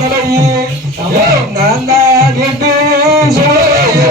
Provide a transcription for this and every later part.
சுடலையே நான் தான் என்று சுடலையோ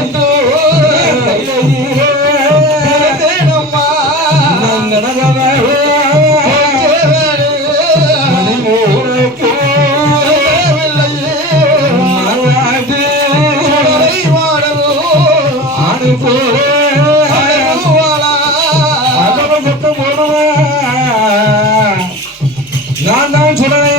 நான் தான் சுடலை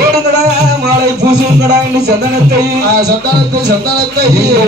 ஓடுங்கடா மாலை பூசுங்கடா என்று சந்தனத்தை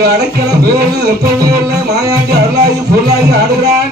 அடைக்கலம் எப்பவுமே மாயாண்டி அருளாகி பொருளாகி ஆடுகிறான்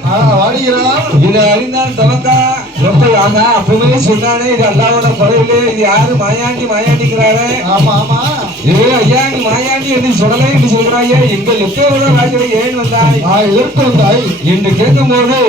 இதை அறிந்தான் தமக்கா ரொம்ப ஆகா அப்பவே சொன்னானே இது அல்லாவோட படையிலே இது யாரு மாயாண்டிங்கிறாரு ஏ ஐயா நீ மாயாண்டி என்று சொல்லலை என்று சொல்றாயே எங்கள் எப்போது ராஜரை ஏன் வந்தாய் என்று கேட்கும் போது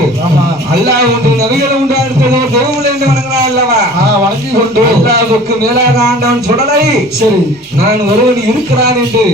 அல்லாஹ் உண்டு நபிகள் உண்டு அடுத்தது தெய்வம் என்று வணங்குறான் அல்லவா வணங்கி கொண்டு அல்லாஹ்வுக்கு மேலாக ஆண்டவன் சுடலை சரி நான் ஒருவன் இருக்கிறான் என்று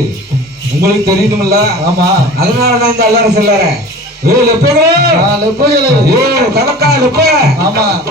உங்களுக்கு தெரியுதுமில்ல அதனாலதான் இந்த எல்லாரும் சொல்லாரு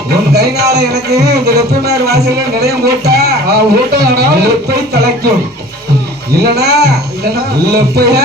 உன் கைனால எனக்கு இந்த லெப்பமார் வாசல்ல நிலையம் போட்டா லெப்பை தலைக்கும் இல்லனா லெப்பைய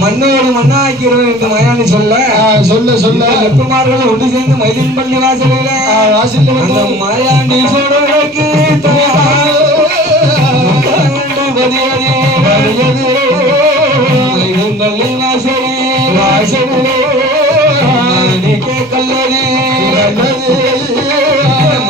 மண்ணோடு மண்ணாக்கிறோம் என்று மயானி சொல்ல லெப்பமார்கள் ஒன்று சேர்ந்து மயிலின் பள்ளி வாசலில் மாயாண்டி சொல்றதுக்கு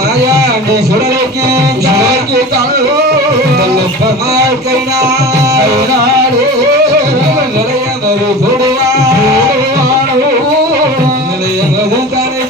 மாயாண்டி சுடலைக்கு நிலையமது போடுவார் நிலையமது தானே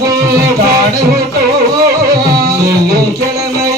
கிழமை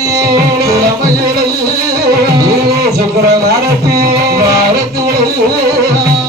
சுக்கரவாரத்தி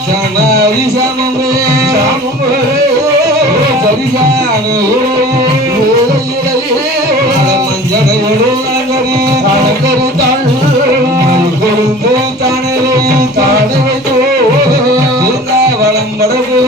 சமாதி சமமே சரிசாமி மஞ்சளையோடு கொழுந்து தானே வளம் படகு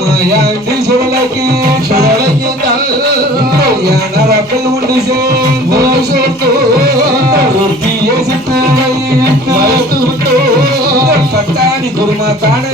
மாயாண்டி சுடலைக்கு நரப்பை உண்டு பட்டாணி குருமா தானே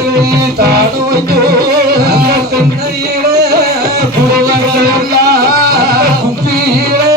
குப்பியிலே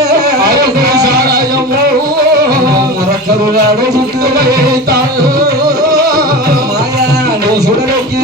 மரக்கருளாடை மாயாண்டி சுடலைக்கு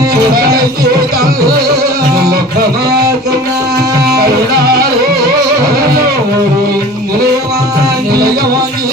நிலையவாங்கி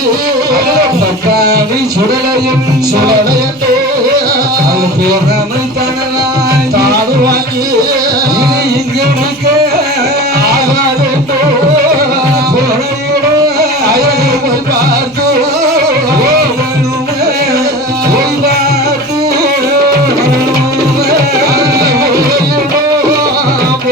பட்டாணி சுடலையும் பேரமை தனலாய் தாடு வாங்கி இங்கே பார்த்து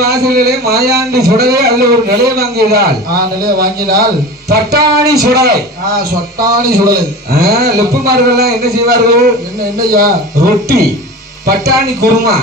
வாசலிலே மாயாண்டி சுடலை அதுல ஒரு நிலைய வாங்கியதால் பட்டாணி சுடலை லெப்புமார்கள் என்ன செய்வார்கள் என்னையா ரொட்டி பட்டாணி குருமா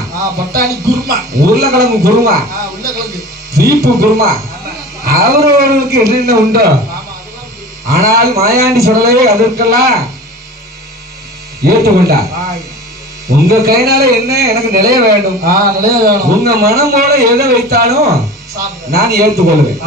உருளைக்கிழங்கு குருமா சீப்பு குருமா அவரவர்களுக்கு என்னென்ன உண்டோ ஆனால் மாயாண்டி சுடலை அதற்கெல்லாம் ஏற்றுக்கொண்டார் உங்க கைனால என்ன எனக்கு நிலைய வேண்டும் உங்க மனம் போல எதை வைத்தாலும் நான் ஏற்றுக்கொள்வேன்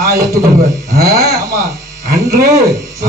அன்று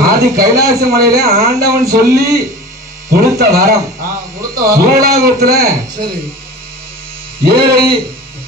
ஆதி கைலாச மலையில ஆண்டவன் சொல்லி கொடுத்த வரம் சூழாகுத்துல ஏழை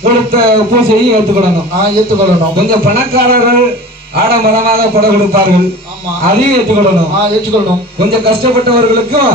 கொடுத்த பூசையும் ஏற்றுக்கொள்ளணும் கொஞ்சம் பணக்காரர்கள் ஆடம்பரமாக கொடை கொடுப்பார்கள் அதையும் ஏற்றுக்கொள்ளணும் கொஞ்சம் கஷ்டப்பட்டவர்களுக்கும்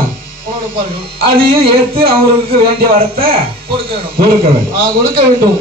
அதையும் ஏற்று அவர்களுக்கு வேண்டிய வரத்தை கொடுக்க வேண்டும்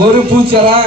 ஒரு பூச்சரை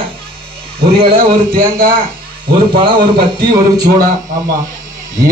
ஒரு இலை ஒரு தேங்காய் ஒரு பழம் ஒரு பத்தி ஒரு சூடா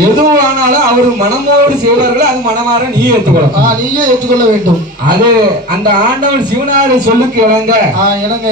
எதுவானாலும் அவர் மனமோடு செய்வார்கள், அது மனமாற நீ ஏற்றுக்கொள்ள. நீயே ஏற்றுக்கொள்ள வேண்டும். அது அந்த ஆண்டவன் சிவனாரை சொல்லுக்கு இணங்க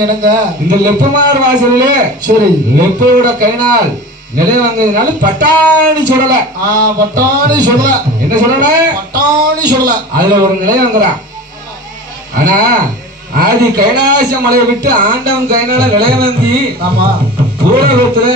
இணங்க இந்த லெப்பமார் வாசலே சரி லெப்போட கைனால் நிலை வாங்கினாலும் பட்டாணி சொல்லல. பட்டாணி சொல்லல. என்ன சொல்லல? பட்டாணி சொல்லல. அதுல ஒரு நிலை வாங்குறான். ஆனா ஆதி கைலாச மலையை விட்டு ஆண்டவன் கைனால நிலை வாங்கி பூலகத்துல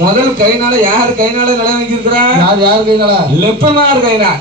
முதல் கைனால யார் கைனால நிலை வாங்கி இருக்கிறான்? யார் கைனால? லெப்பமார் கைனால.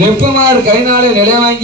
லெப்பமார் கைனால நிலை வாங்கி